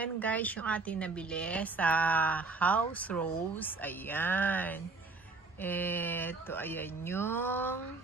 Ayan guys, yung ating nabili sa House Rose. Ayan. Ito, ayan yung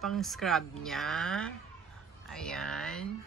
pang scrub niya. Ayan.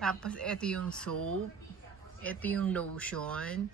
Tapos, ito yung soap. Ito yung lotion.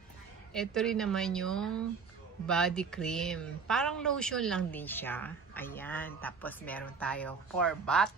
Ito rin naman yung body cream. Parang lotion lang din siya. Ayan. Tapos, meron tayo for bath.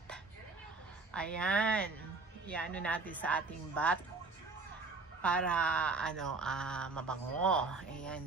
Ayan. Iano natin sa ating bath para mabango. Ayan.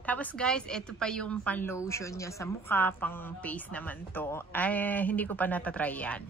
Tapos guys, ito pa yung pan-lotion niya sa mukha, pang face naman to. Ay, hindi ko pa natatry yan.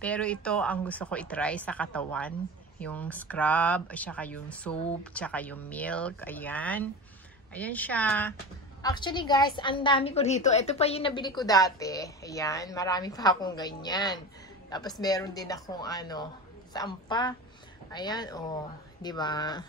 Pero ito ang gusto ko itry sa katawan. Yung scrub, at saka yung soap, tsaka yung milk. Ayan. Ayan siya. Actually guys, ang dami ko dito. Ito pa yung nabili ko dati. Ayan, marami pa akong ganyan. Tapos meron din akong saan pa? Ayan, oh, di ba?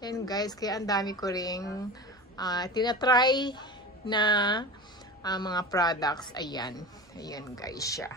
Ayan guys, kaya ang dami ko ring tinatry na mga products. Ayan. Ayan guys siya.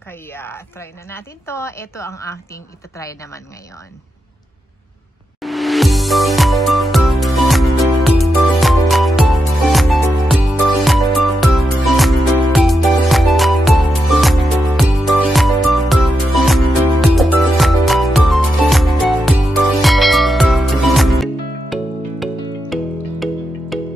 Kaya try na natin to. Ito ang ating itatry naman ngayon.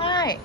Hi.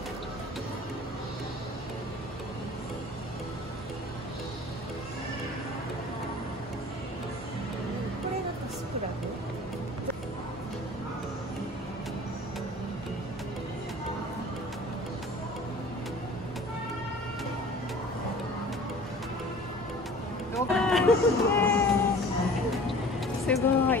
Sugoi.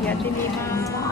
Yatte mimasu.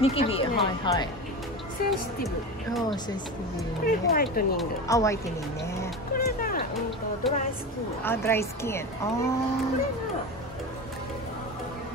ニキビ、はいはい。センシティブ。おー、センシティブ。これホワイトニング。あ、ホワイトニングね。これがドライスキン。あ、ドライスキン。あこれが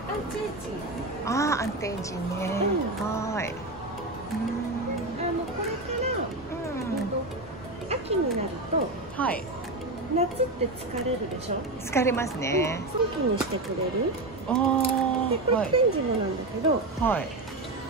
アンチエイジ。あ、アンチエイジね。はい。もうこれから秋になると。はい。夏って疲れるでしょ。疲れますね。元気にしてくれる。ああ。でこれクレンジングなんだけど。はい。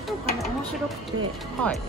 なんかね面白くて。はい。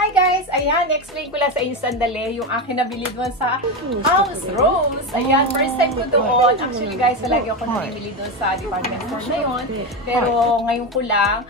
Hi guys! Ayan, explain ko lang sa inyo sandali yung aking nabili doon sa House Rose. Ayan, first time ko doon. Actually guys, palagi ako nabili doon sa department store na yun. Pero ngayon ko lang,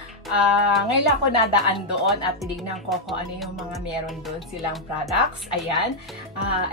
ngayon lang ako nadaan doon at tinignan ko kung ano yung mga meron doon silang products. Ayan.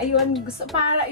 Ayun,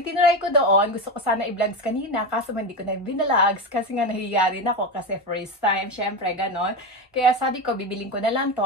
itinry ko doon. Gusto ko sana i-vlogs kanina, kaso hindi ko na binalags kasi nga nahihiya rin ako kasi first time. Syempre, ganon. Kaya sabi ko, bibiling ko na lang to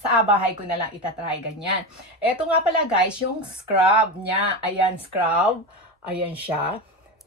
sa bahay ko na lang itatry. Ganyan. Ito nga pala guys, yung scrub niya. Ayan, scrub. Ayan siya.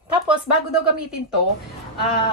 Tapos, bago daw gamitin to,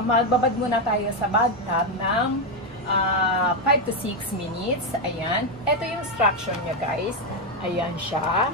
magbabad muna tayo sa bathtub ng 5 to 6 minutes. Ayan. Ito yung instruction niya guys. Ayan siya.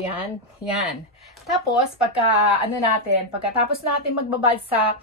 Ayan, yan. Tapos, pagkatapos natin magbabad sa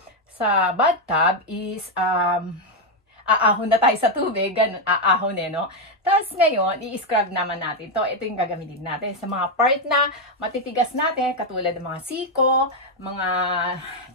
bathtub is, aahon na tayo sa tubig, ganun, aahon no? Tapos ngayon, i-scrub naman natin to. Ito yung gagamitin natin sa mga part na matitigas natin, katulad ng mga siko,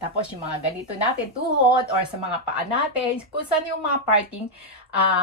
tapos yung mga ganito natin, tuhod, or sa mga paa natin, kung saan yung mga parting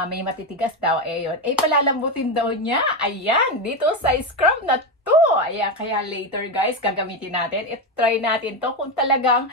may matitigas daw, yun. Palalambutin daw niya. Ayan, dito sa scrub na to. Ayan, kaya later guys, gagamitin natin. I-try natin to kung talagang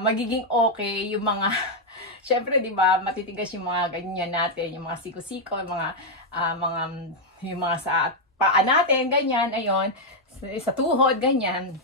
magiging okay yung mga syempre, di ba, matitigas yung mga ganyan natin, yung mga siko-siko, yung mga sa paa natin, ganyan, ayun, sa tuhod, ganyan.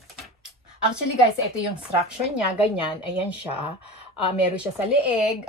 Actually, guys, ito yung structure niya, ganyan, ayan siya. Meron siya sa leeg,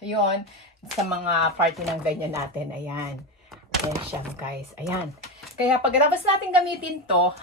yun, sa mga party ng ganyan natin, ayan. Ayan siya, guys, ayan. Kaya pagkatapos natin gamitin to,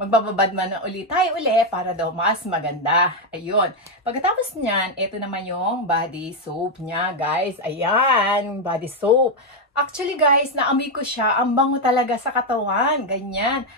magbababad man ulit tayo para daw mas maganda. Ayun. Pagkatapos niyan, ito naman yung body soap niya, guys. Ayan, body soap. Actually, guys, naamoy ko siya. Ang bango talaga sa katawan. Ganyan.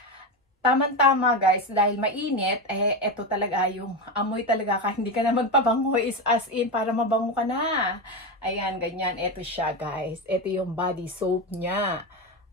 Tama-tama, guys. Dahil mainit, ito talaga yung amoy talaga. Kahit hindi ka na magpabango is as in para mabango ka na. Ayan, ganyan. Ito siya, guys. Ito yung body soap niya.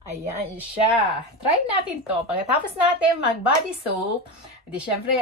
Ayan siya. Try natin to. Pagkatapos natin mag-body soap, di syempre,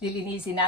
lilinisin,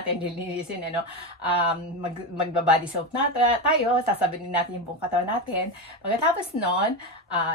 magba-body soap na tayo, sasabihin natin yung buong katawan natin. Pagkatapos nun,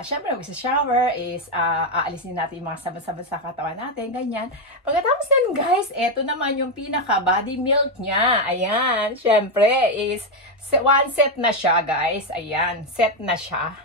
syempre, mag-shower is, aalisin natin yung mga sabon-sabon sa katawan natin, ganyan. Pagkatapos nun, guys, eto naman yung pinaka-body milk niya. Ayan, syempre, is, one set na siya, guys. Ayan, set na siya.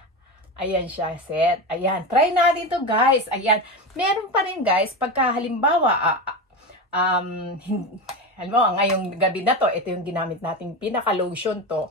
Ayan siya, set. Ayan. Try natin to, guys. Ayan. Meron pa rin, guys, pagka halimbawa, ngayong gabi na to, ito yung ginamit nating pinaka-lotion to.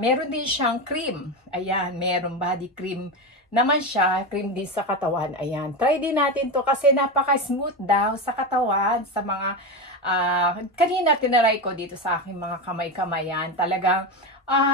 Meron din siyang cream. Ayan, meron body cream naman siya. Cream din sa katawan. Ayan. Try din natin to kasi napaka-smooth daw sa katawan. Sa mga, kanina tinaray ko dito sa aking mga kamay-kamayan. Talagang,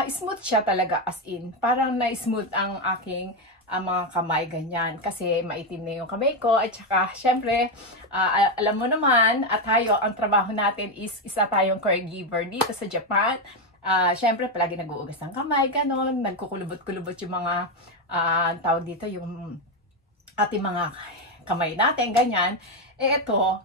smooth siya talaga as in. Parang na-smooth ang aking mga kamay, ganyan. Kasi maitim na yung kamay ko. At saka, syempre, alam mo naman, at tayo, ang trabaho natin is isa tayong caregiver dito sa Japan. Syempre, palagi nag-uugas ng kamay, ganon. Nagkukulubot-kulubot yung mga, tawag dito, yung ating mga kamay natin, ganyan. Ito,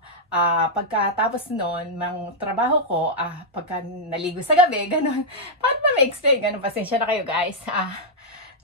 pagkatapos nun, ng trabaho ko, pagka naligo sa gabi, gano'n. Paano ba ma-explain? Gano'n, pasensya na kayo, guys.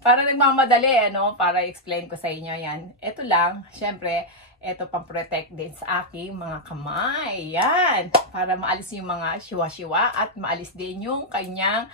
Para nagmamadali, para explain ko sa inyo yan. Ito lang, syempre, ito pang-protect din sa aking mga kamay. Yan. Para maalis yung mga shiwa-shiwa at maalis din yung kanyang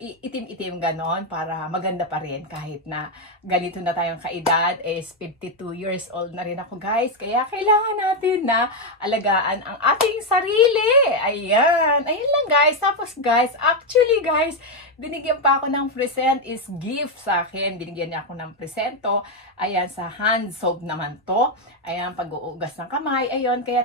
itim-itim ganon para maganda pa rin kahit na ganito na tayong kaedad is 52 years old na rin ako, guys. Kaya kailangan natin na alagaan ang ating sarili. Ayan. Ayun lang, guys. Tapos, guys, actually, guys, binigyan pa ako ng present is gift sa akin. Binigyan niya ako ng presento. Ayan, sa hand soap naman to. Ayan, pag-uugas ng kamay. Ayun, kaya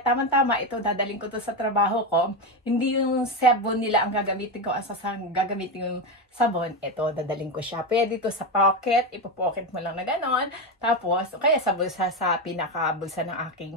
tamang-tama ito, dadaling ko to sa trabaho ko. Hindi yung sabon nila ang gagamitin ko. Ang gagamitin yung sabon, ito, dadaling ko siya. Pwede ito sa pocket. Ipo-pocket mo lang na ganon. Tapos, kaya sa bulsa, sa pinaka-bulsa ng aking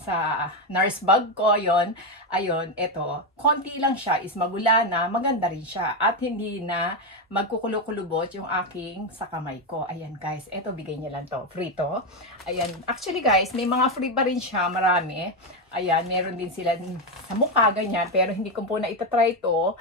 sa nurse bag ko, yon. Ayun, ito, konti lang siya, is magula na, maganda rin siya. At hindi na magkukulo-kulubot yung aking sa kamay ko. Ayan, guys, ito, bigay niya lang to. Free to. Ayan, actually, guys, may mga free pa rin siya, marami. Ayan, meron din sila sa mukha, ganyan. Pero hindi ko po na itatry to.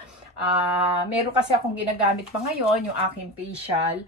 Meron kasi akong ginagamit pa ngayon, yung aking facial.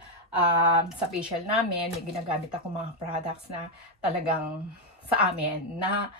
Sa facial namin, may ginagamit ako mga products na talagang sa amin na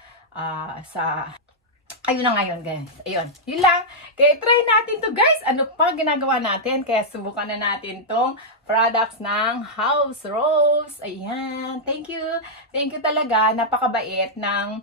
ayun na ngayon, guys. Ayun. Yun lang. Kaya try natin to, guys. Ano pa ginagawa natin? Kaya subukan na natin tong products ng House Rose. Ayan. Thank you. Thank you talaga. Napakabait ng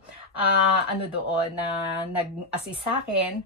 doon na nag-assist sa akin.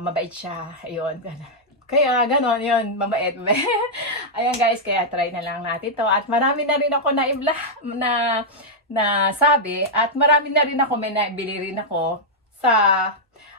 Mabait siya. Ayun. Kaya, ganon, yun, mabait. Ayan, guys, kaya try na lang natin to. At marami na rin ako na sabi, at marami na rin ako, may nabili rin ako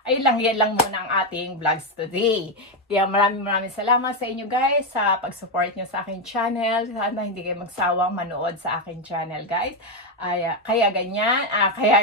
ayun lang, yan lang muna ang ating vlogs today. Kaya maraming salamat sa inyo guys sa pag-support nyo sa akin channel. Sana hindi kayo magsawang manood sa akin channel guys. Kaya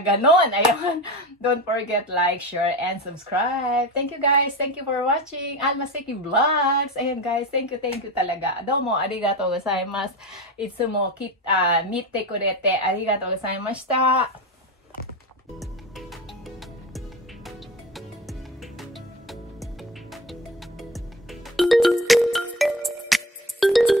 ganon. Ayun. Don't forget like, share, and subscribe. Thank you guys. Thank you for watching Almaseki Vlogs. Ayun guys, thank you talaga. Domo arigatou gozaimasu. Itsumo mite kurete arigatou gozaimashita.